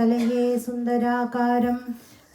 कलये सुन्दराकारं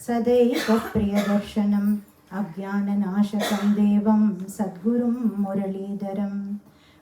सदैव प्रियदर्शनम् अज्ञाननाशकं देवं सद्गुरुं मुरलीधरं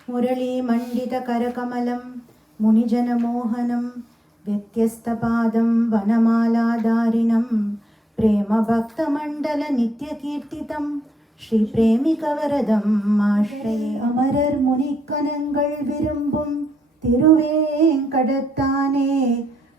मुरलीमण्डितकरकमलं मुनिजनमोहनं व्यत्यस्तपादं वनमालाधारिणं प्रेमभक्तमण्डलनित्यकीर्तितं श्रीप्रेमिकवरदम् आश्रये अमरர் முனிக்கணங்கள் விரும்பும் திருவேங்கடத்தானே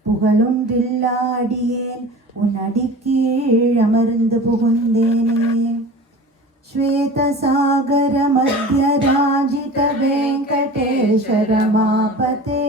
புகழொன்றில்லாடியேன் உன் அடிக்கீழ் அமர்ந்து புகுந்தேனே श्वेतसागर मध्यराजित वेंकटेश रमापते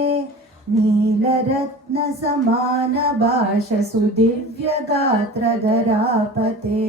नीलरत्न समान भाष सुदिव्य गात्रधरापते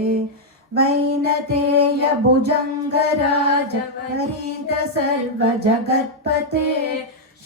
वैनतेय भुजंगराज वरिद सर्व जगत्पते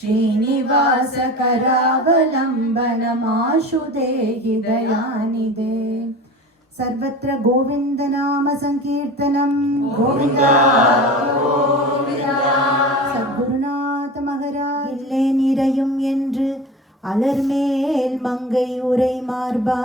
श्रीनिवास करावलंबन माशु देहि दयानिधे सर्वत्र गोविंद नाम संकीर्तनम गोविंदा गोविंदा सद्गुरुनाथ महाराज இல்லே நிறையும் என்று அலர்மேல் மங்கை உரை மார்பா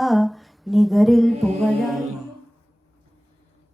நிகரில் புகழாய்.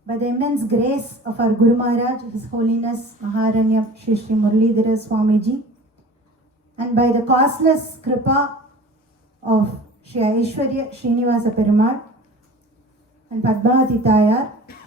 By the immense grace of our Guru Maharaj, His Holiness Maharanya Shri Shri Muralidhara Swamiji, and by the causeless kripa of Shri Aishwarya Srinivasa Perumal and Padmavati Tayar,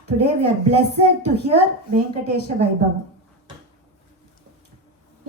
today we are blessed to hear Venkatesha Vaibhavam.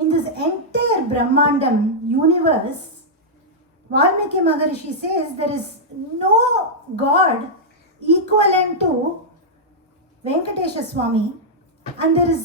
In this entire Brahmandam universe, Valmiki Maharishi says there is no God equivalent to Venkatesha Swami, and there is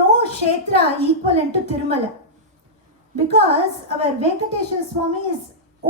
no Kshetra equivalent to Tirumala, because our Venkatesha Swami is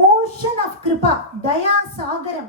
ocean of Kripa, Daya Sagaram.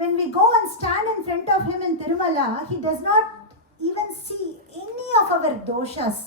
When we go and stand in front of him in Tirumala, he does not even see any of our doshas.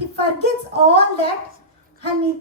He forgets all that and he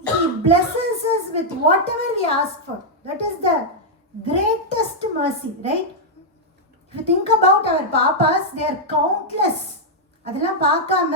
blesses us with whatever we ask for. That is the greatest mercy, right? If you think about our papas, they are countless. அதெல்லாம் பார்க்காம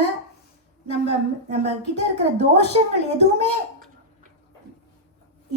நம்ம கிட்ட இருக்கிற தோஷங்கள் எதுவுமே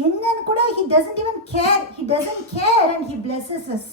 என்னன்னு கூட he doesn't even care. He doesn't care and he blesses us.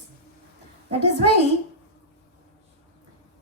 That is why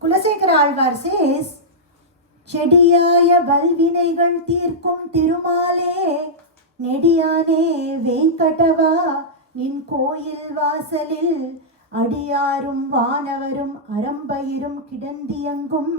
Kulasekara Alvar says, செடியாய வல்வினைகள் தீர்க்கும் திருமாலே நெடியானே வேங்கடவா நின் கோயில் வாசலில் அடியாரும் வானவரும் அரம்பயிரும் கிடந்தியங்கும்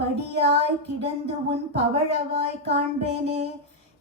படியாய் கிடந்து உன் பவழவாய் காண்பேனே.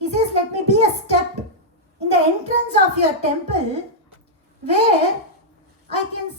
He says, let me be a step in the entrance of your temple where I can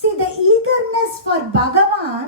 see the eagerness for Bhagavan,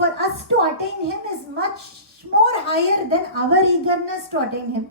for us to attain him is much more higher than our eagerness to attain him.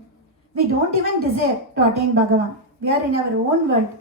We don't even desire to attain Bhagavan. We are in our own world.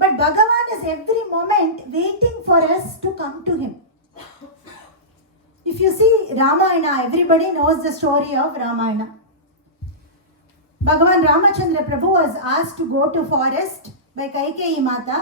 But Bhagavan is every moment waiting for us to come to him. If you see Ramayana, everybody knows the story of Ramayana. Bhagavan Ramachandra Prabhu was asked to go to forest by Kaikeyi Mata,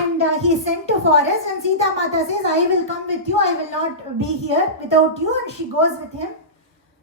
and he is sent to forest, and Sita Mata says, I will come with you, I will not be here without you, and she goes with him.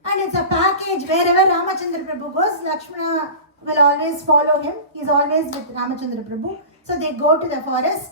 And it's a package. Wherever Ramachandra Prabhu goes, Lakshmana will always follow him. He is always with Ramachandra Prabhu. So they go to the forest,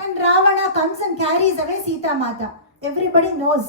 and Ravana comes and carries away Sita Mata. Everybody knows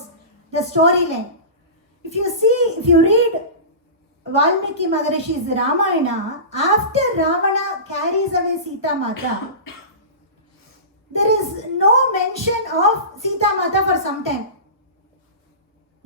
the storyline. If you read Valmiki Maharishi's Ramayana, after Ravana carries away Sita Mata, there is no mention of Sita Mata for some time.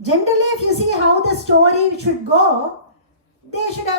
Generally, if you see how the story should go, he should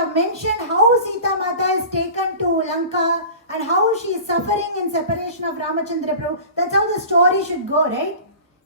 have mentioned how Sita Mata is taken to Lanka and how she is suffering in separation of Ramachandra Prabhu. That's how the story should go, right?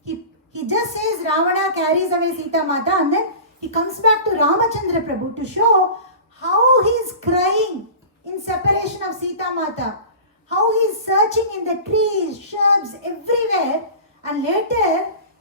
He just says Ravana carries away Sita Mata, and then he comes back to Ramachandra Prabhu to show how he is crying in separation of Sita Mata, how he is searching in the trees, shrubs, everywhere. And later,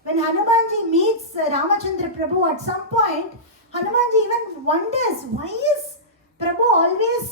when Hanumanji meets Ramachandra Prabhu, at some point, Hanumanji even wonders, why is Prabhu always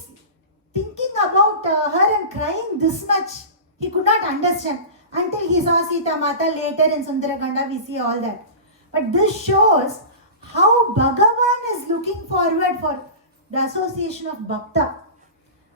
thinking about her and crying this much? He could not understand until he saw Sita Mata later in Sundarakanda. We see all that. But this shows how Bhagavan is looking forward for the association of Bhakta.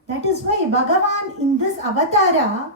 That is why Bhagavan in this avatara,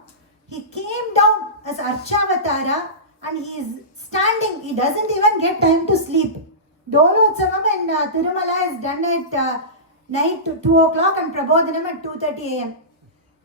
he came down as Archavatara and he is standing. He doesn't even get time to sleep. Dolotsavam in Tirumala is done at night 2 o'clock and Prabodhanam at 2:30 a.m.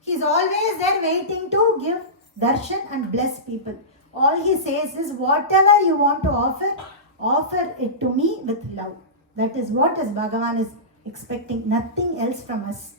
He is always there waiting to give darshan and bless people. All he says is, whatever you want to offer it to me with love. That is what Bhagavan is expecting, nothing else from us.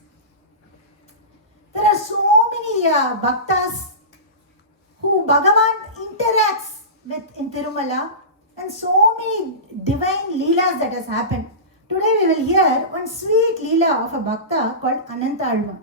There are so many bhaktas who Bhagavan interacts with in Tirumala, and so many divine leelas that has happened. Today we will hear one sweet leela of a bhakta called Ananthalvan.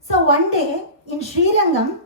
So one day in Srirangam,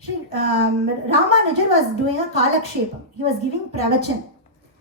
Ramanujar was doing a kalakshepam. He was giving pravachan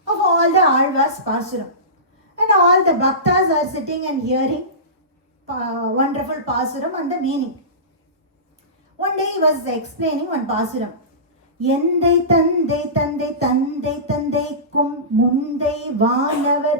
of all the Alvas Pasuram. And all the bhaktas are sitting and hearing wonderful Pasuram and the meaning. One day he was explaining one Pasuram. Yendai tandai tandai tandai tandai kum mundai vaanavar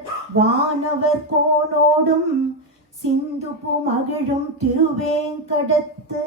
konodum sindupu magilum tiruvenkadathu.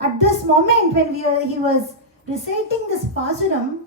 At this moment when he was reciting this Pasuram,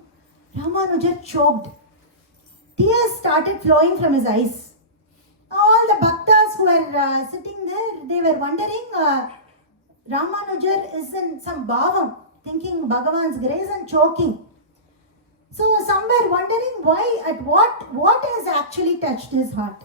Ramanujar choked. Tears started flowing from his eyes. All the bhaktas who were sitting there, they were wondering, Ramanujar is in some bhavam, thinking Bhagavan's grace and choking. So some were wondering what has actually touched his heart.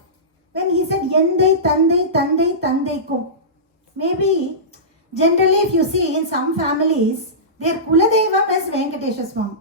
When he said, Yendai tandai kum. Maybe, generally if you see in some families, their Kuladevam is Venkatesha Swami.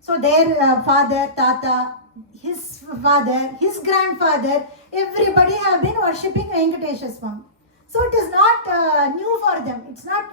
So their father, tata, his father, his grandfather, everybody have been worshipping Venkatesha Swami. So it is not new for them. It's not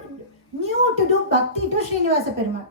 new to do bhakti to Srinivasa Perumal.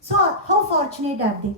So how fortunate are they?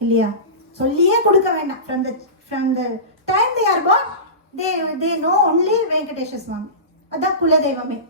Ilya. So from the time they are born, they know only Venkatesha Swami. Adha Kuladevame.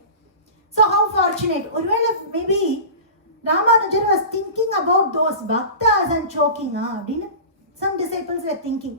So how fortunate. Maybe Ramanujar was thinking about those bhaktas and choking. Some disciples were thinking.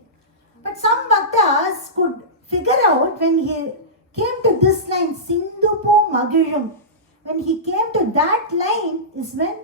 But some bhaktas could figure out when he came to this line, Sindupu Magilum. When he came to that line is when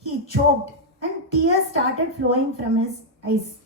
he choked and tears started flowing from his eyes.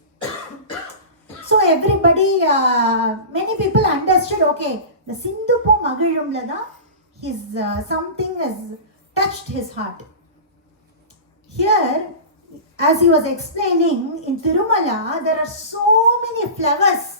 So everybody, many people understood, okay, the Sindupu Magilum Lada, something has touched his heart. Here, as he was explaining, in Tirumala, there are so many flowers.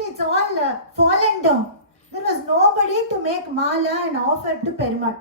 It's all fallen down. There was nobody to make mala and offer to Perumal.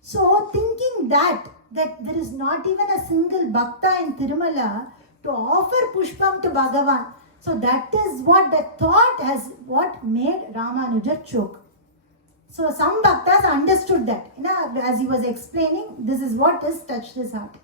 So thinking that there is not even a single bhakta in Tirumala to offer pushpam to Bhagavan. So that is what the thought has what made Ramanujar choke. So some bhaktas understood that. As he was explaining, this is what has touched his heart.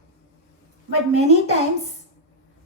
But many times,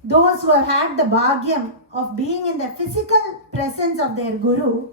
those who have had the bhagyam of being in the physical presence of their guru,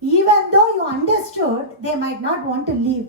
even though you understood, they might not want to leave.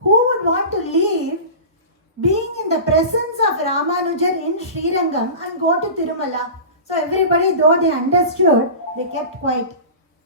Who would want to leave being in the presence of Ramanujar in Srirangam and go to Tirumala? So everybody, though they understood, they kept quiet.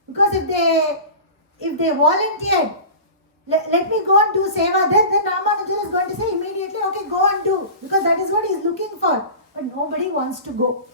Because if they volunteered, let me go and do seva, then Ramanujar is going to say immediately, okay, go and do. Because that is what he is looking for. But nobody wants to go.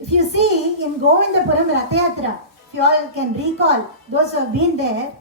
If you see in Govindapuram Rathayatra, if you all can recall, those who have been there,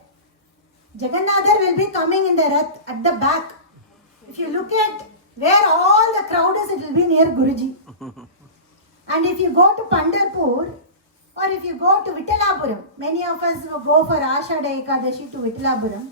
Jagannatha will be coming in the Rath at the back. If you look at where all the crowd is, it will be near Guruji. And if you go to Pandharpur, or if you go to Vittalapuram, many of us will go for Ashada Ekadashi to Vittalapuram.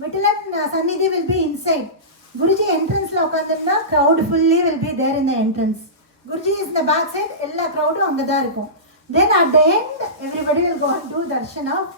Vittalan Sannidhi will be inside. Guruji entrance la ukandirna, crowd fully will be there in the entrance. Guruji is in the back side, ella crowd angada irukum. Then at the end, everybody will go and do darshan of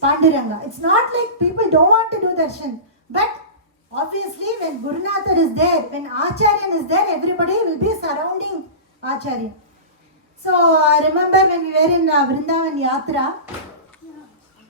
Panduranga. It's not like people don't want to do darshan. But obviously when Gurunatha is there, when Acharyan is there, everybody will be surrounding Acharya. So I remember when we were in Vrindavan Yatra,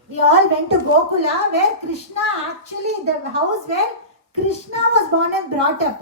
we all went to Gokula where Krishna, actually the house where Krishna was born and brought up.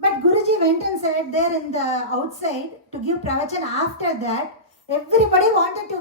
But Guruji went and sat there in the outside to give pravachan after that. Everybody wanted to,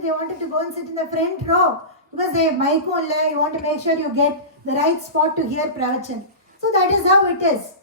they wanted to go and sit in the front row because they mic you want to make sure you get the right spot to hear pravachan. So that is how it is.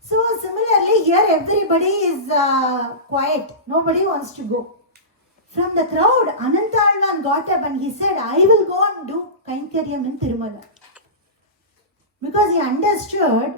So similarly here everybody is quiet. Nobody wants to go. From the crowd, Ananthalvan got up and he said, I will go and do Kainkaryam in Tirumala. Because he understood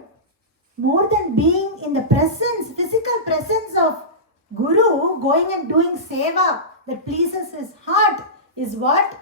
more than being in the presence, physical presence of Guru, going and doing seva that pleases his heart is what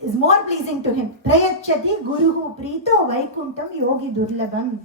is more pleasing to him. Prayachati Guruhu Prito Vaikuntam Yogi Durlabam.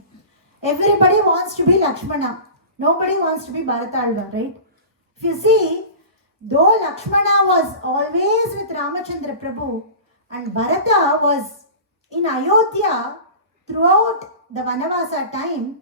Everybody wants to be Lakshmana. Nobody wants to be Bharatalva, right? If you see, though Lakshmana was always with Ramachandra Prabhu and Bharata was in Ayodhya throughout the Vanavasa time,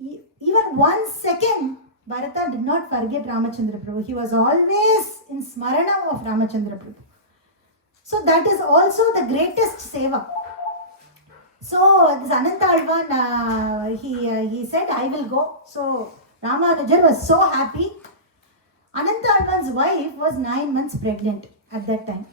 even 1 second, Bharata did not forget Ramachandra Prabhu. He was always in Smarana of Ramachandra Prabhu. So that is also the greatest seva. So this Ananthalvan, he said, I will go. So Ramanujar was so happy. Ananthalvan's wife was 9 months pregnant at that time.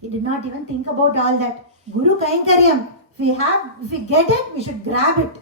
He did not even think about all that. Guru Kainkaryam, if we get it, we should grab it.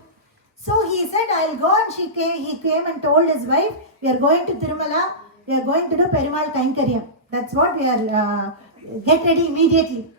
So he said, I'll go, and he came and told his wife, we are going to Tirumala, we are going to do Perumal Kainkaryam. That's what we are, get ready immediately.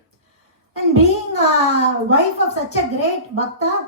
And being a wife of such a great Bhakta,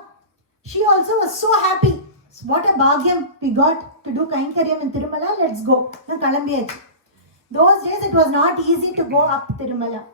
she also was so happy. What a bhagyam we got to do Kainkaryam in Tirumala, let's go. Those days it was not easy to go up Tirumala.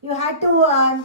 You had to,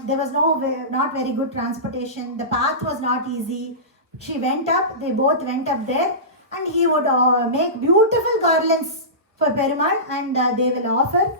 there was not very good transportation. The path was not easy. She went up, they both went up there, and he would make beautiful garlands for Perumal, and they will offer,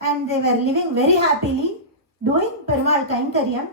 and they were living very happily doing Perumal Kainkaryam.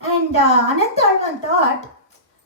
And Ananthalvan thought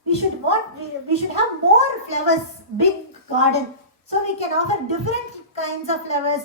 we should have more flowers, big garden, so we can offer different kinds of flowers,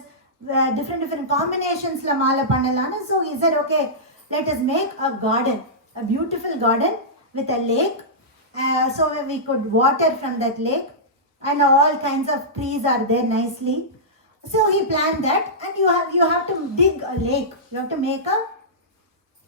different combinations la mala pannalana. So he said, okay, let us make a garden, a beautiful garden with a lake, so we could water from that lake, and all kinds of trees are there nicely. So he planned that, and you have to dig a lake. You have to make a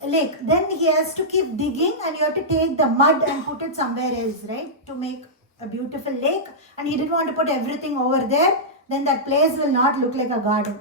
lake. Then he has to keep digging, and you have to take the mud and put it somewhere else, right, to make a beautiful lake. And he didn't want to put everything over there. Then that place will not look like a garden.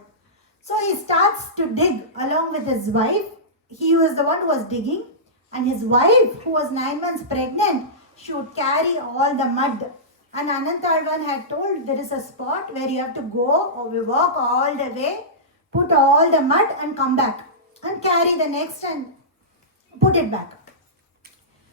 So he starts to dig along with his wife. He was the one who was digging, and his wife, who was 9 months pregnant, should carry all the mud. And Ananthalvan had told there is a spot where you have to go or we walk all the way, put all the mud and come back and carry the next and put it back.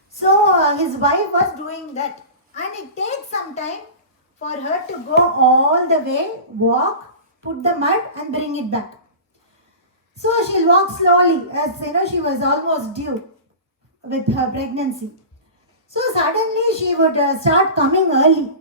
So his wife was doing that, and it takes some time for her to go all the way, walk, put the mud and bring it back. So she'll walk slowly, as she was almost due with her pregnancy. So suddenly she would start coming early.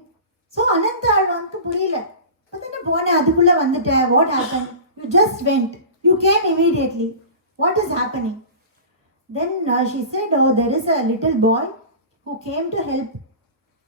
So Ananthalvanku puriyala. What happened? You just went. You came immediately. What is happening? Then she said, oh, there is a little boy who came to help.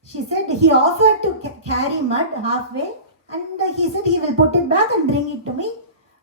She said he offered to carry mud halfway, and he said he will put it back and bring it to me.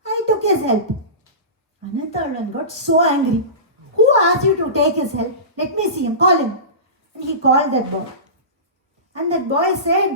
I took his help. Ananthalvan got so angry. Who asked you to take his help? Let me see him. Call him. And he called that boy. And that boy said,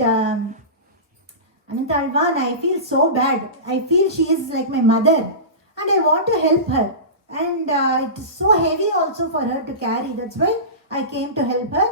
Ananthalvan, I feel so bad. I feel she is like my mother, and I want to help her. And it is so heavy also for her to carry. That's why I came to help her.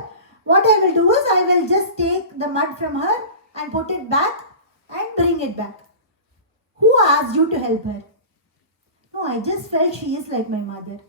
What I will do is I will just take the mud from her and put it back and bring it back. Who asked you to help her? No, I just felt she is like my mother.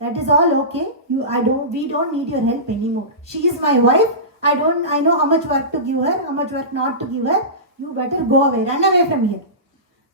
That is all okay. We don't need your help anymore. She is my wife. I know how much work to give her, how much work not to give her. You better go away, run away from here.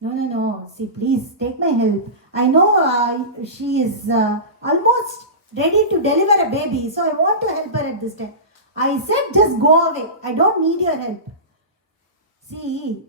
No. See, please take my help. I know she is almost ready to deliver a baby, so I want to help her at this time. I said, just go away. I don't need your help. See,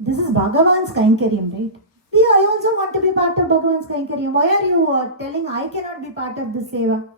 this is Bhagavan's Kainkaryam, right? I also want to be part of Bhagavan's Kainkaryam. Why are you telling I cannot be part of this seva?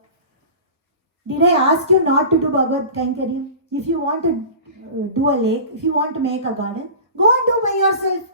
Did I ask you not to do Bhagavad Kainkaryam? If you want to do a lake, if you want to make a garden, go and do by yourself.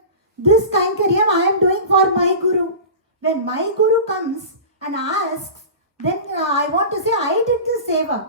Kainkaryam I am doing for my Guru. When my Guru comes and asks, then I want to say, I did this seva.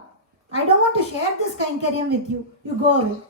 I don't want to share this Kainkaryam with you. You go away.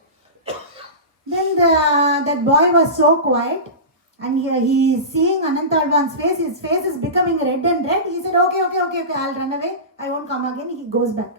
Then that boy was so quiet, and he is seeing Ananthalvan's face. His face is becoming red and red. He said, okay, I'll run away. I won't come again. He goes back.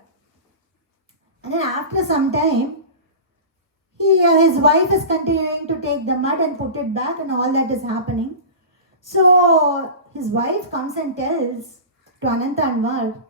And then after some time, his wife is continuing to take the mud and put it back, and all that is happening. So his wife comes and tells to Ananthalvan,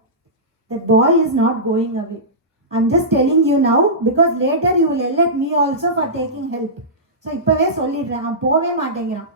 that boy is not going away. I'm just telling you now, because later you will yell at me also for taking help. So இப்பவே சொல்லிடுறேன், அவன் போவே மாட்டேங்கிறான்.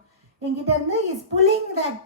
என்கிட்ட இருந்து he is pulling that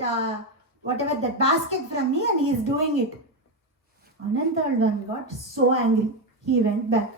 whatever that basket from me and he is doing it. Ananthalvan got so angry. He went back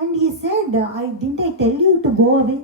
and he said, didn't I tell you to go away?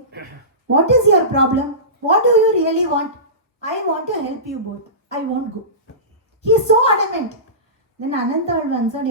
What is your problem? What do you really want? I want to help you both. I won't go. He is so adamant. Then Ananthalvan said,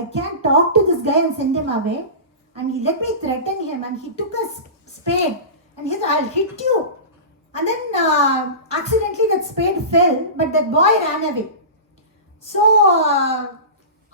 I can't talk to this guy and send him away. And he let me threaten him, and he took a spade and he said, I'll hit you. And then accidentally that spade fell, but that boy ran away. So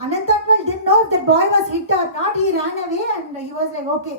Ananthalvan didn't know if that boy was hit or not. He ran away and he was like, okay,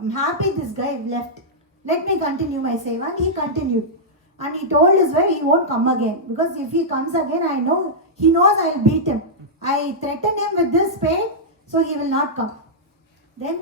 I'm happy this guy left. Let me continue my seva. And he continued. And he told his wife he won't come again, because if he comes again, I know, he knows I'll beat him. I threatened him with this spade, so he will not come. Then,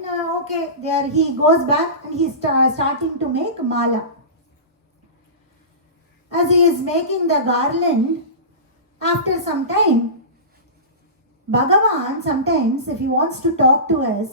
there he goes back and he's starting to make mala. As he is making the garland, after some time, Bhagavan sometimes, if he wants to talk to us,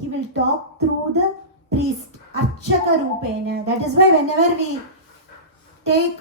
he will talk through the priest, Archaka Rupena. That is why whenever we take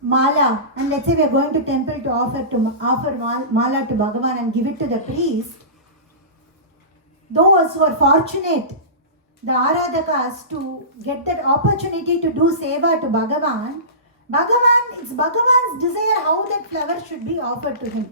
mala, and let's say we are going to temple to offer mala to Bhagavan and give it to the priest, those who are fortunate, the Aradhakas, to get that opportunity to do seva to Bhagavan, it's Bhagavan's desire how that flower should be offered to him.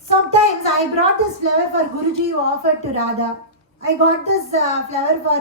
Sometimes I brought this flower for Guruji, who offered to Radha. I got this flower for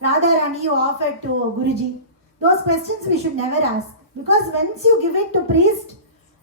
Radha Rani, who offered to Guruji. Those questions we should never ask, because once you give it to priest,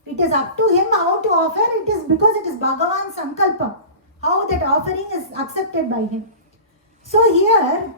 it is up to him how to offer. It is because it is Bhagavan's sankalpa, how that offering is accepted by him. So here,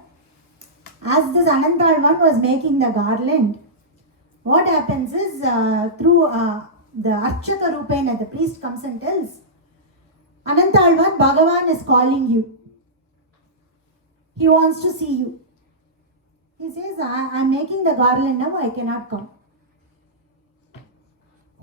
as this Ananthalvan was making the garland, what happens is through the Archaka Rupena, the priest comes and tells, Ananthalvan, Bhagavan is calling you. He wants to see you. He says, I'm making the garland now, I cannot come.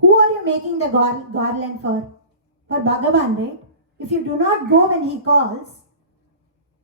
Who are you making the garland for? For Bhagavan, right? If you do not go when he calls,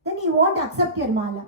then he won't accept your mala.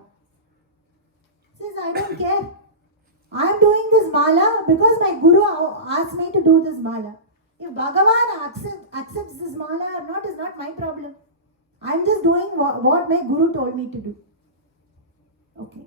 He says, I don't care. I am doing this mala because my Guru asked me to do this mala. If Bhagavan accepts this mala or not is not my problem. I am just doing what my Guru told me to do. Okay.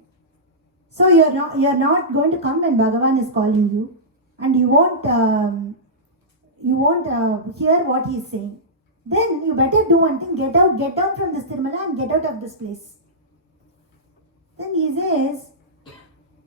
So you are not going to come when Bhagavan is calling you, and you won't hear what he is saying. Then you better do one thing, get down from this Tirumala and get out of this place. Then he says,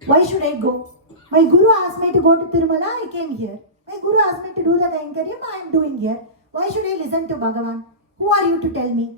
why should I go? My Guru asked me to go to Tirumala, I came here. My Guru asked me to do the Kainkaryam, I am doing here. Why should I listen to Bhagavan? Who are you to tell me?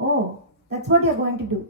Oh, that's what you are going to do.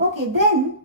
Okay, then,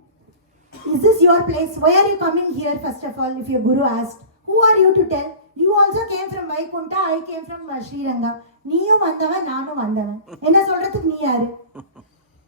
is this your place? Why are you coming here first of all if your Guru asked? Who are you to tell? You also came from Vaikunta, I came from Sriranga. Neeyu vandavan, nanu vandavan. Enna solradhukku nee yaru?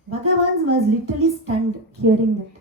Bhagavan was literally stunned hearing that.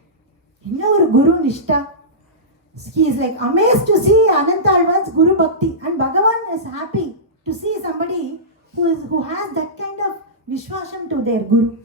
Enna oru Guru Nishta. He is like amazed to see Ananthalvan's Guru Bhakti, and Bhagavan is happy to see somebody who has that kind of Vishwasam to their Guru.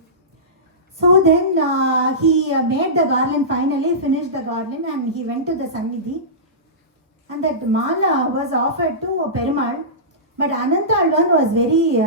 So then he made the garland, finally finished the garland, and he went to the Sannidhi. And that mala was offered to Perumal. But Ananthalvan was very,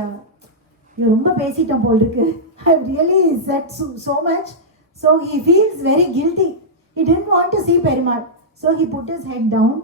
I really said so much. So he feels very guilty. He didn't want to see Perumal. So he put his head down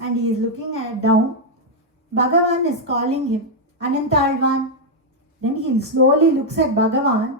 and he is looking down. Bhagavan is calling him, Ananthalvan. Then he slowly looks at Bhagavan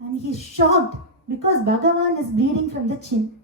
and he's shocked because Bhagavan is bleeding from the chin.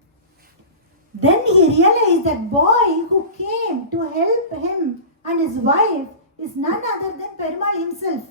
Then he realized that boy who came to help him and his wife is none other than Perumal himself.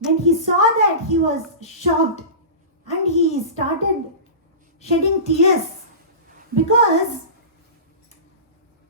When he saw that, he was shocked and he started shedding tears because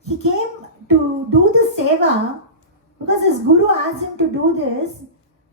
he came to do the seva because his guru asked him to do this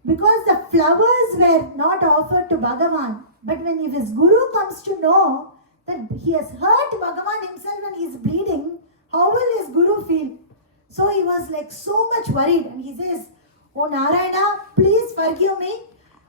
because the flowers were not offered to Bhagavan. But when if his guru comes to know that he has hurt Bhagavan himself and he is bleeding, how will his guru feel? So he was like so much worried and he says, "Oh Narayana, please forgive me.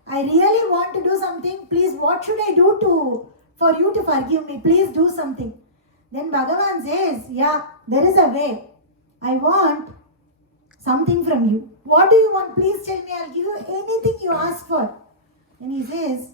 I really want to do something. Please, what should I do for you to forgive me? Please do something." Then Bhagavan says, "Yeah, there is a way. I want something from you. What do you want? Please tell me. I'll give you anything you ask for." Then he says,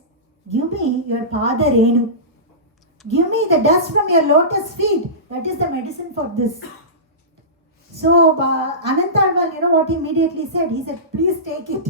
"Give me your Pada Renu. Give me the dust from your lotus feet. That is the medicine for this." So Ananthalvan, you know what he immediately said? He said, "Please take it.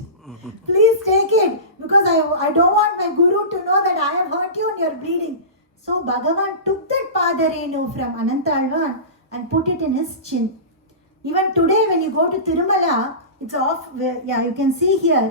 Please take it. Because I don't want my guru to know that I have hurt you and you're bleeding." So Bhagavan took that Padarenu from Ananthalvan and put it in his chin. Even today when you go to Tirumala, it's off, you can see here,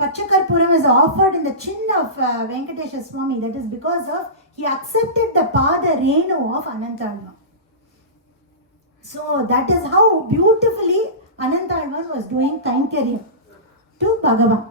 Pachakarpuram is offered in the chin of Venkatesha Swami. That is because of he accepted the Padarenu of Ananthalvan. So that is how beautifully Ananthalvan was doing Kainkariya to Bhagavan.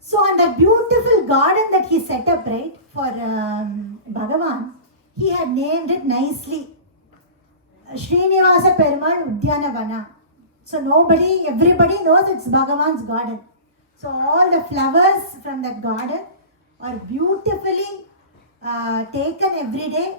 So on that beautiful garden that he set up, right, for Bhagavan, he had named it nicely Srinivasa Perumal Udyanavana. So everybody knows it's Bhagavan's garden. So all the flowers from that garden are beautifully taken every day.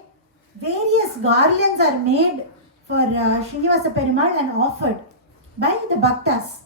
Various garlands are made for Srinivasa Perumal and offered by the Bhaktas.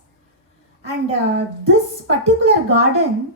And this particular garden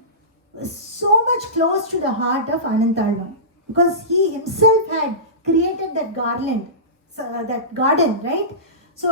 was so much close to the heart of Ananthalvan because he himself had created that garland, that garden, right? So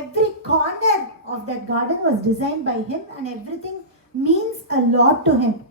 every corner of that garden was designed by him and everything means a lot to him.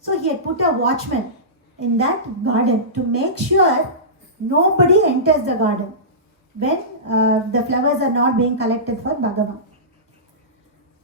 So he had put a watchman in that garden to make sure nobody enters the garden when the flowers are not being collected for Bhagavan.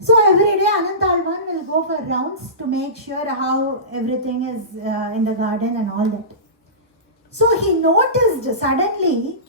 So every day Ananthalvan will go for rounds to make sure how everything is in the garden and all that. So he noticed suddenly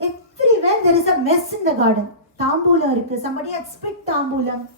everywhere there is a mess in the garden. Tambulam irukku. Somebody had spit tambulam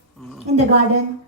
in the garden.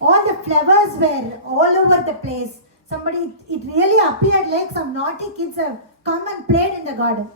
All the flowers were all over the place. It really appeared like some naughty kids have come and played in the garden.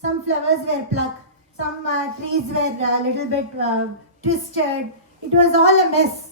Some flowers were plucked. Some trees were a little bit twisted. It was all a mess.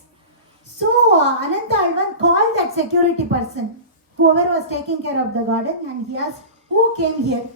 So Ananthalvan called that security person, whoever was taking care of the garden, and he asked, "Who came here?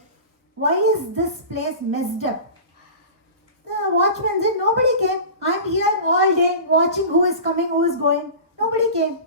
Why is this place messed up?" The watchman said, "Nobody came. I'm here all day watching who is coming, who is going. Nobody came.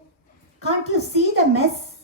Can't you see the mess?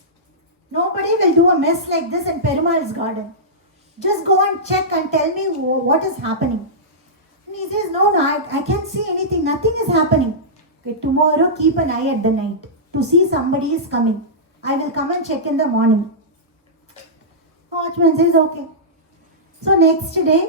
Nobody will do a mess like this in Perumal's garden. Just go and check and tell me what is happening." And he says, no, I can't see anything. Nothing is happening. Okay, tomorrow keep an eye at the night to see somebody is coming. I will come and check in the morning. The watchman says, okay. So next day,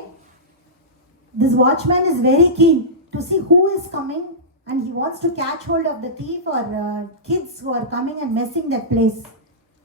this watchman is very keen to see who is coming and he wants to catch hold of the thief or kids who are coming and messing that place.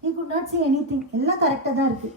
He could not see anything. Ella correcta da irukku.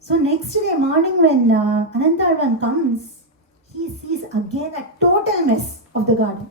So next day morning when Ananthalvan comes, he sees again a total mess of the garden.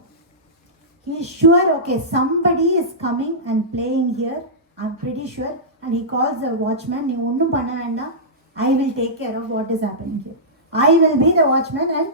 He is sure, okay, somebody is coming and playing here. I'm pretty sure. And he calls the watchman, "Nee onnum panna vendam. I will take care of what is happening here. I will be the watchman and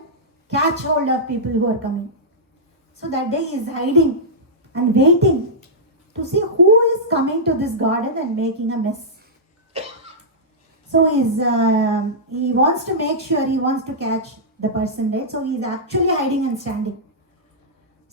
catch hold of people who are coming." So that day he is hiding and waiting to see who is coming to this garden and making a mess. So he wants to make sure, he wants to catch the person, right? So he is actually hiding and standing.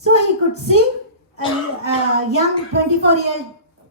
So he could see a young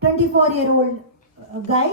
24-year-old guy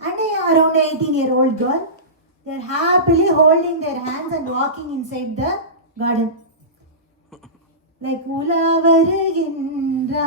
and around 18-year-old girl. They are happily holding their hands and walking inside the garden. like உலா வருகின்றான்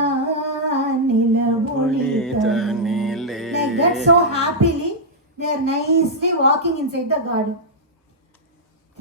நிலவொளி தன்னிலே. Like that, so happily they are nicely walking inside the garden.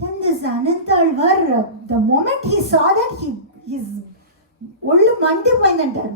Then this Ananthalvar, the moment he saw that, his ஒள்ளு மண்டி போயிட்டார்.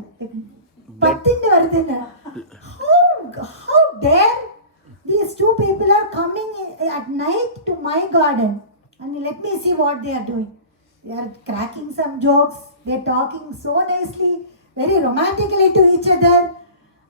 பத்திண்டு வருதுன்னு. How dare these two people are coming at night to my garden, and let me see what they are doing. They are cracking some jokes, they are talking so nicely, very romantically to each other.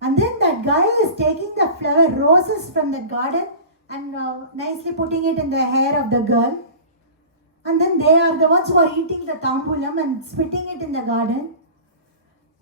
And then that guy is taking the flower roses from the garden and nicely putting it in the hair of the girl. And then they are the ones who are eating the tambulam and spitting it in the garden.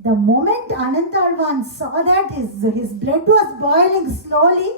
The moment Ananthalvan saw that, his blood was boiling slowly,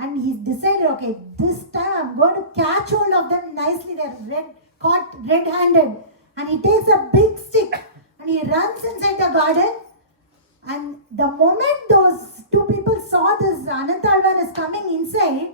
and he decided, okay, this time I'm going to catch hold of them nicely. They're caught red-handed. And he takes a big stick and he runs inside the garden. And the moment those two people saw this Ananthalvan is coming inside,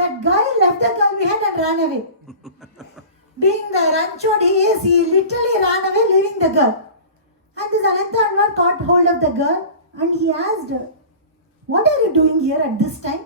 that guy left the girl behind and ran away. Being the ranchod he is, he literally ran away, leaving the girl. And this Ananthalvan caught hold of the girl and he asked her, what are you doing here at this time?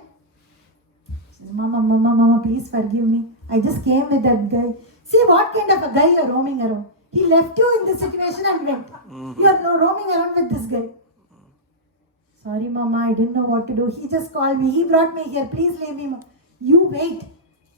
She says, Mama, please forgive me. I just came with that guy. See what kind of a guy you are roaming around. He left you in this situation and went. You are roaming around with this guy. Sorry, Mama, I didn't know what to do. He just called me. He brought me here. Please leave me. You wait.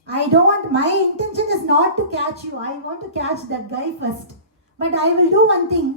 I don't want, my intention is not to catch you. I want to catch that guy first. But I will do one thing.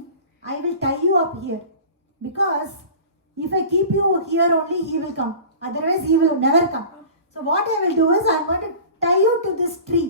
I will tie you up here. Because if I keep you here only, he will come. Otherwise, he will never come. So what I will do is, I am going to tie you to this tree.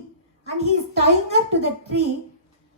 And he is tying her to the tree.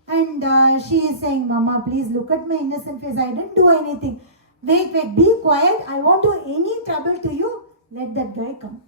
And she is saying, Mama, please look at my innocent face. I didn't do anything. Wait, be quiet. I won't do any trouble to you. Let that guy come.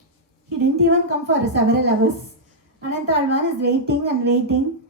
He didn't even come for several hours. Ananthalvan is waiting and waiting.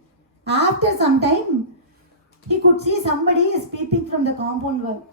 After some time, he could see somebody is peeping from the compound wall.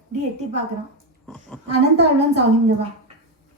Ananthalvan saw him.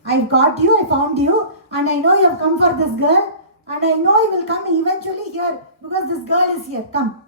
I've got you, I found you, and I know you have come for this girl, and I know you will come eventually here because this girl is here. Come.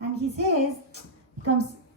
And he says,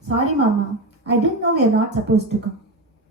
sorry, Mama, I didn't know we are not supposed to come.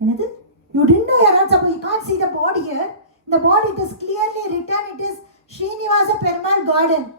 Anything? You didn't know you are not supposed. You can't see the board here. The board, it is clearly written. It is Srinivasa Perumal Garden.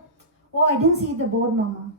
Oh, I didn't see the board, Mama.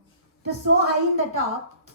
It is so high in the top.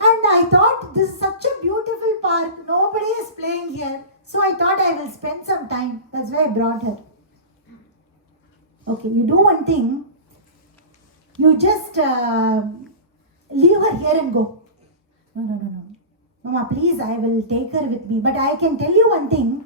And I thought this is such a beautiful park. Nobody is playing here. So I thought I will spend some time. That's why I brought her. Okay, you do one thing. You just leave her here and go. No. Mama, please, I will take her with me. But I can tell you one thing.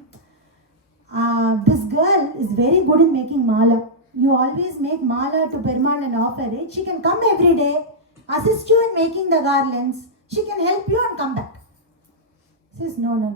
This girl is very good in making mala. You always make mala to Perumal and offer it. She can come every day, assist you in making the garlands. She can help you and come back. Says, no.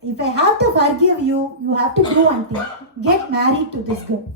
If I have to forgive you, you have to do one thing. Get married to this girl.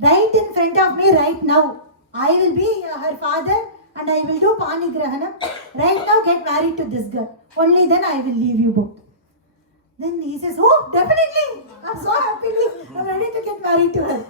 Right in front of me right now. I will be her father and I will do Panigrahanam. Right now, get married to this girl. Only then I will leave you both. Then he says, oh, definitely. I'm so happy. I'm ready to get married to her.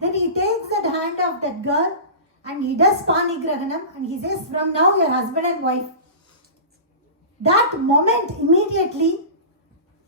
Then he takes that hand of that girl and he does Panigrahanam and he says, from now you're husband and wife. That moment, immediately,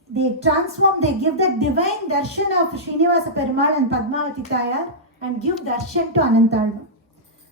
they transform, they give the divine darshan of Srinivasa Perumal and Padmavati Tayar and give darshan to Ananthalvan.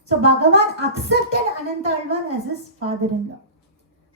So Bhagavan accepted Ananthalvan as his father-in-law.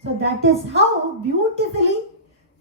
So that is how beautifully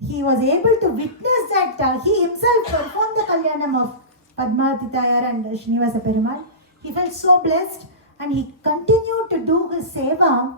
he was able to witness that he himself performed the Kalyanam of Padmavati Tayar and Srinivasa Perumal. He felt so blessed and he continued to do his seva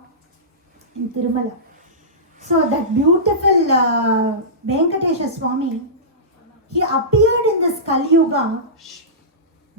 in Tirumala. So that beautiful Venkatesha Swami, he appeared in this Kali Yuga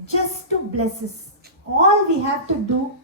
just to bless us. All we have to do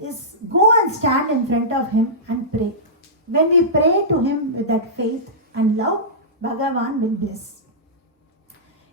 is go and stand in front of him and pray. When we pray to him with that faith and love, Bhagavan will bless.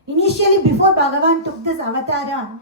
Initially, before Bhagavan took this avatara,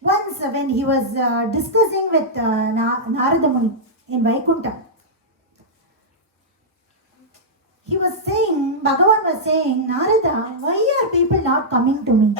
once when he was discussing with Narada Muni in Vaikuntha, he was saying, Bhagavan was saying, Narada, why are people not coming to me?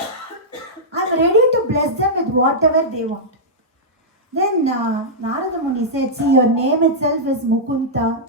I'm ready to bless them with whatever they want. Then Narada Muni said, see, your name itself is Mukunta,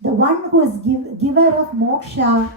the one who is giver of moksha.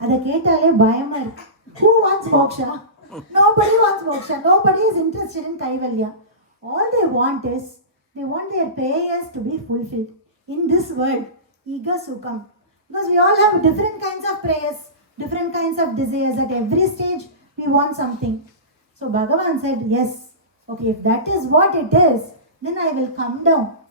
Ada ketale bayamar. Who wants moksha? Nobody wants moksha. Nobody is interested in Kaivalya. All they want is, they want their prayers to be fulfilled in this world. Iga Sukham. Because we all have different kinds of prayers, different kinds of desires. At every stage, we want something. So Bhagavan said, yes, okay, if that is what it is, then I will come down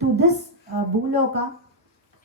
to this Bhuloka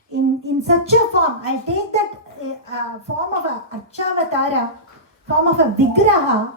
in such a form. I'll take that form of a Archavatara, form of a Vigraha,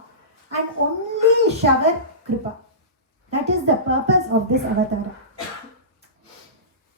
and only shower Kripa. That is the purpose of this avatara.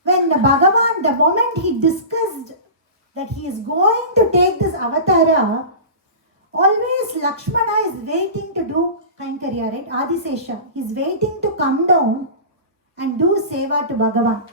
When Bhagavan, the moment he discussed that he is going to take this avatara, always Lakshmana is waiting to do Kainkarya, right? Adisesha. He is waiting to come down and do seva to Bhagavan.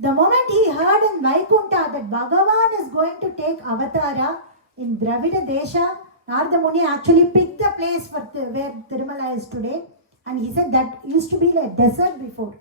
The moment he heard in Vaikunta that Bhagavan is going to take avatara in Dravida Desha, Narada Muni actually picked the place for where Tirumala is today. And he said that used to be like desert before.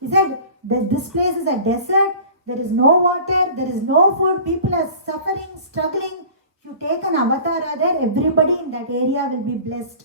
He said that this place is a desert, there is no water, there is no food, people are suffering, struggling. If you take an avatara there, everybody in that area will be blessed.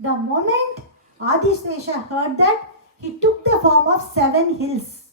The moment Adisesha heard that, he took the form of 7 hills.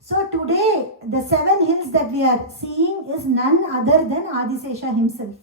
So today, the 7 hills that we are seeing is none other than Adisesha himself.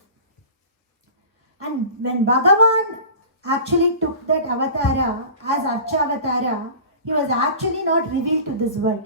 And when Bhagavan actually took that avatara as Archavatara, he was actually not revealed to this world.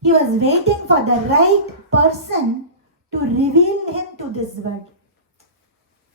He was waiting for the right person to reveal him to this world.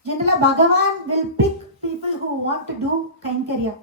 Generally, Bhagavan will pick people who want to do Kainkarya.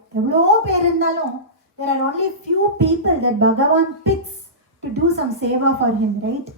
There are only few people that Bhagavan picks to do some seva for him, right?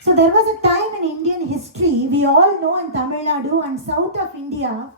So there was a time in Indian history, we all know in Tamil Nadu and south of India,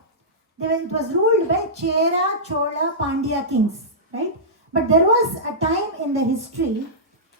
it was ruled by Chera, Chola, Pandya kings, right? But there was a time in the history,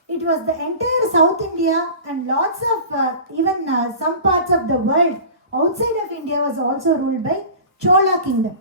it was the entire South India and lots of, even some parts of the world outside of India was also ruled by Chola kingdom.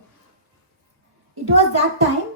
It was that time,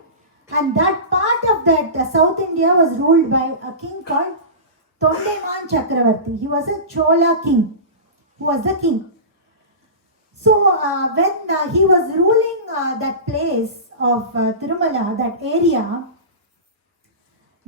and that part of that South India was ruled by a king called Tondaiman Chakravarti. He was a Chola king, who was the king. So when he was ruling that place of Tirumala, that area,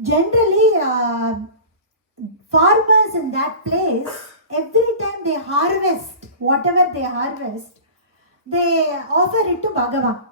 generally farmers in that place, every time they harvest, whatever they harvest, they offer it to Bhagavan.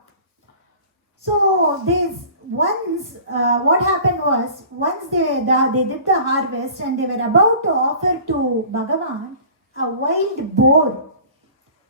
So what happened was, once they did the harvest and they were about to offer to Bhagavan, a wild boar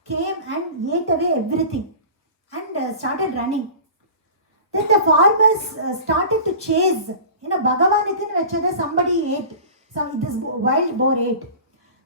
came and ate away everything and started running. Then the farmers started to chase. Bhagavan somebody ate. This wild boar ate.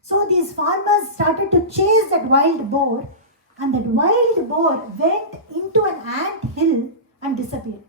So these farmers started to chase that wild boar, and that wild boar went into an ant hill and disappeared.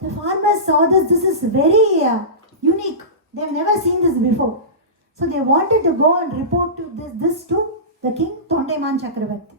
The farmers saw this. This is very unique. They've never seen this before. So they wanted to go and report this to the king Tondaiman Chakravarti.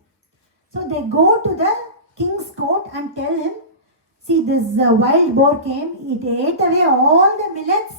So they go to the king's court and tell him, see, this wild boar came, it ate away all the millets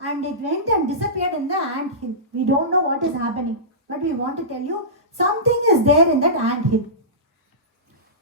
and it went and disappeared in the ant hill. We don't know what is happening, but we want to tell you something is there in that ant hill.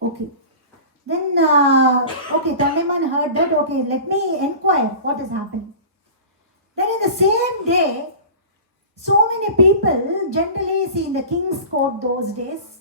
Okay. Then, Tondaiman heard that, okay, let me inquire what is happening. Then in the same day, so many people, generally see in the king's court those days,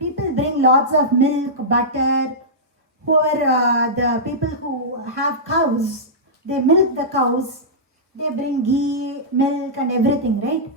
people bring lots of milk, butter, whoever the people who have cows, they milk the cows, they bring ghee, milk and everything, right?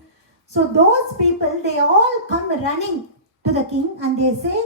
So those people, they all come running to the king and they say,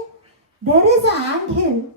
there is an ant hill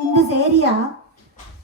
in this area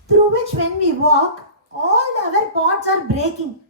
through which when we walk, all our pots are breaking.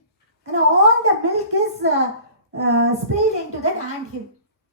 And all the milk is spilled into that ant hill.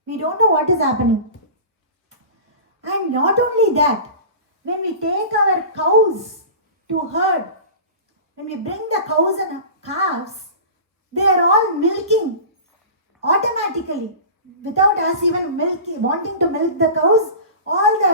We don't know what is happening. And not only that, when we take our cows to herd, when we bring the cows and calves, they are all milking automatically without us even wanting to milk the cows.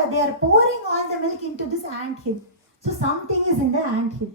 They are pouring all the milk into this ant hill. So something is in the anthill.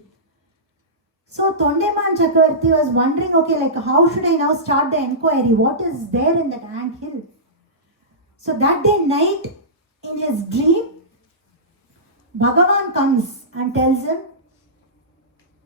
So Tondeman Chakravarti was wondering, okay, like how should I now start the inquiry? What is there in that anthill? So that day night, in his dream, Bhagavan comes and tells him,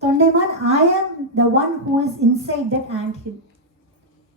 Tondeman, I am the one who is inside that anthill.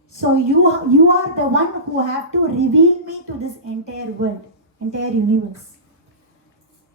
So you are the one who have to reveal me to this entire world, entire universe.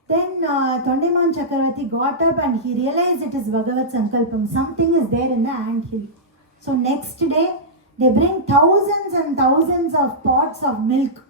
Then Tondeman Chakravarti got up and he realized it is Bhagavat Sankalpam. Something is there in the anthill. So next day, they bring thousands and thousands of pots of milk.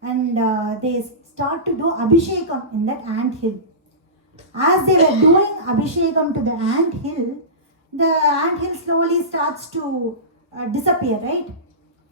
And they start to do Abhishekam in that anthill. As they were doing Abhishekam to the anthill slowly starts to disappear, right?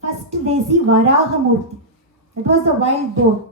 First they see Varaha Murti. That was the wild boar.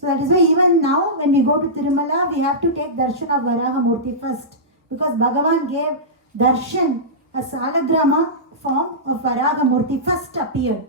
So that is why even now when we go to Tirumala, we have to take darshan of Varaha Murti first. Because Bhagavan gave darshan, a salagrama form of Varaha Murti first appeared.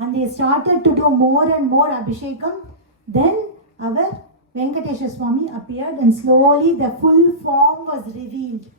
And they started to do more and more Abhishekam. Then our Venkatesha Swami appeared and slowly the full form was revealed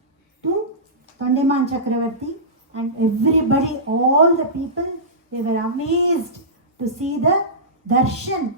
to Tondeman Chakravarti. And everybody, all the people, they were amazed to see the darshan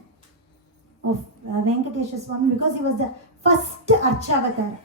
of Venkatesha Swami because he was the first Archavatar.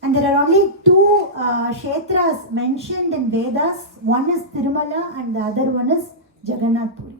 And there are only two Kshetras mentioned in Vedas. One is Tirumala and the other one is Jagannath Puri.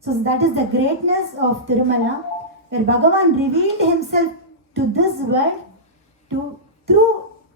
So that is the greatness of Tirumala, where Bhagavan revealed himself to this world through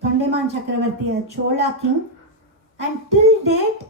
Tondeman Chakravarti, a Chola king. And till date,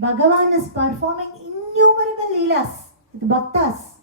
Bhagavan is performing innumerable leelas with bhaktas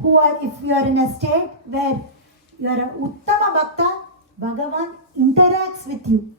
who are, if you are in a state where you are a Uttama Bhakta, Bhagavan interacts with you.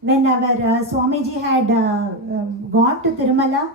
When our Swamiji had gone to Tirumala,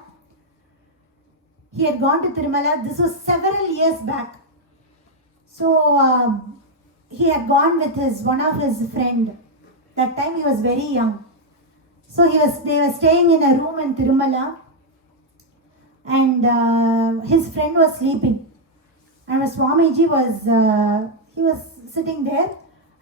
he had gone to Tirumala, this was several years back. So he had gone with one of his friend. That time he was very young. So they were staying in a room in Tirumala, and his friend was sleeping. And Swamiji was sitting there,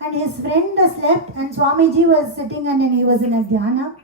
and his friend slept, and Swamiji was sitting and he was in a dhyana.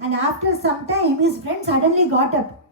And after some time, his friend suddenly got up.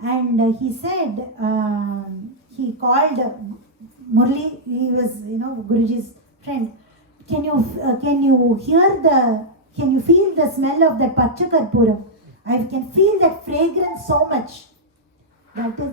And he said, he called Murli, he was, Guruji's friend. Can you feel the smell of that Pachakarpuram? I can feel that fragrance so much. That is,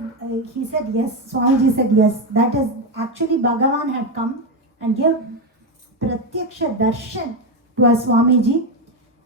he said yes, Swamiji said yes. That is, actually Bhagavan had come and gave Pratyaksha Darshan to our Swamiji.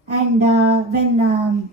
And when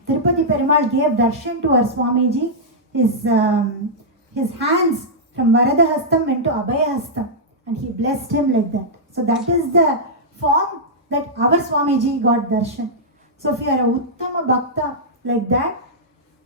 Tirupati Perumal gave darshan to our Swamiji, his hands from Varadahastam went to Abhayahastam, and he blessed him like that. So that is the form that our Swamiji got darshan. So if you are a Uttama Bhakta like that,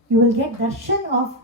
you will get darshan of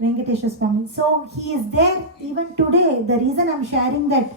Venkatesha Swami. So he is there even today. The reason I am sharing that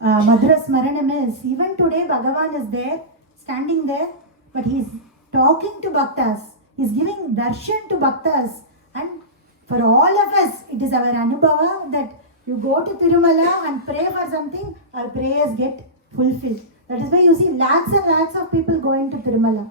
Madhura Smaranam is, even today Bhagavan is there, standing there, but he is talking to Bhaktas. He is giving darshan to Bhaktas. And for all of us, it is our anubhava that you go to Tirumala and pray for something, our prayers get fulfilled. That is why you see lakhs and lakhs of people going to Tirumala.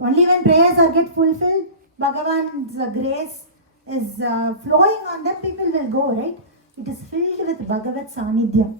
Only when prayers are get fulfilled, Bhagavan's grace is flowing on them, people will go, right? It is filled with Bhagavat Sanidhyam.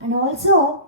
And also,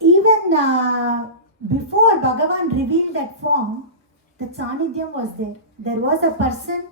even before Bhagavan revealed that form, that Sanidhyam was there. There was a person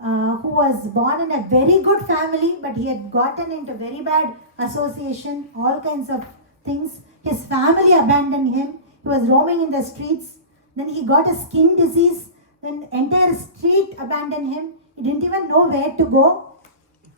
who was born in a very good family, but he had gotten into very bad association, all kinds of things. His family abandoned him. He was roaming in the streets. Then he got a skin disease. Then entire street abandoned him. He didn't even know where to go.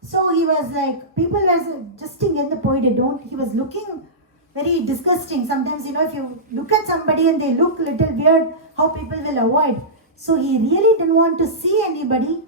So he was like, people were just in the point, he was looking very disgusting. Sometimes, if you look at somebody and they look little weird, how people will avoid. So he really didn't want to see anybody.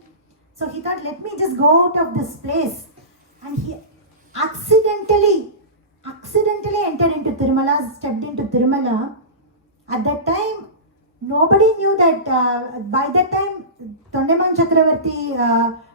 So he thought, let me just go out of this place. And he accidentally entered into Tirumala, stepped into Tirumala. At that time, nobody knew that, by that time, Tondeman Chakravarti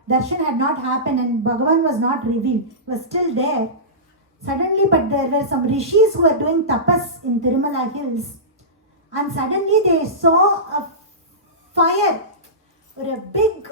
darshan had not happened and Bhagavan was not revealed. He was still there. Suddenly, but there were some rishis who were doing tapas in Tirumala hills, and suddenly they saw a fire, or a big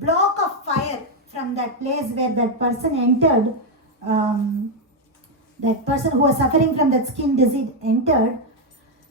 block of fire from that place where that person entered. That person who was suffering from that skin disease entered.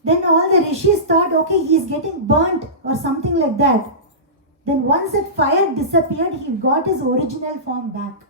Then all the rishis thought, okay, he is getting burnt or something like that. Then once that fire disappeared, he got his original form back.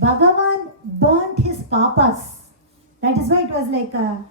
Bhagavan burnt his papas. That is why it was like a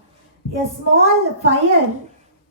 small fire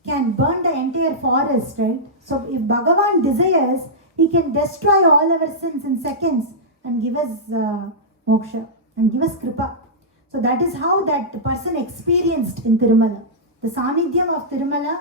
can burn the entire forest, right? So if Bhagavan desires, he can destroy all our sins in seconds and give us moksha and give us kripa. So that is how that person experienced in Tirumala. The Sanidhyam of Tirumala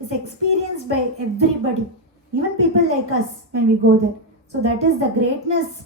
is experienced by everybody, even people like us when we go there. So that is the greatness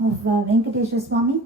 of Venkatesha Swami.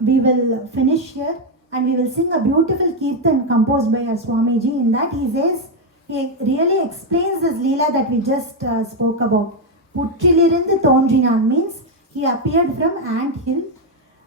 We will finish here and we will sing a beautiful kirtan composed by our Swamiji. In that he says, he really explains this Leela that we just spoke about. Puttrilirundu Thonrinan means he appeared from ant hill,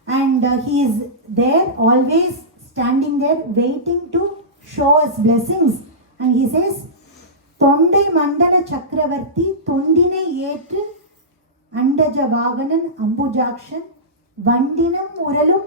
and he is there always standing there waiting to show us blessings. And he says, Tondai Mandala Chakravarti Tondine Yetru Andaja Vaganan Ambujakshan Vandinam Uralum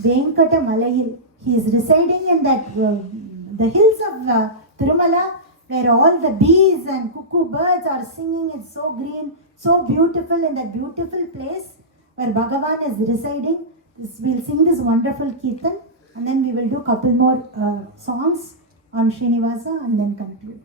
Venkata Malayil. He is residing in that the hills of Tirumala, where all the bees and cuckoo birds are singing. It's so green, so beautiful, in that beautiful place where Bhagavan is residing. We'll sing this wonderful kirtan, and then we will do couple more songs on Srinivasa and then conclude.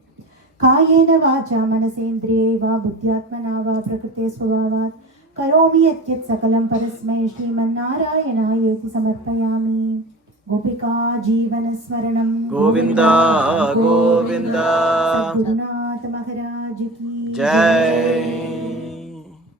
Kayena vacha manasendriyeva buddhyatmana va prakrite svabhavat karomi yatyat sakalam parasmai Shrimannarayanayeti samarpayami. Gopika Jeevana Smaranam Govinda Govinda Sadgurunath Maharaj Ki Jai.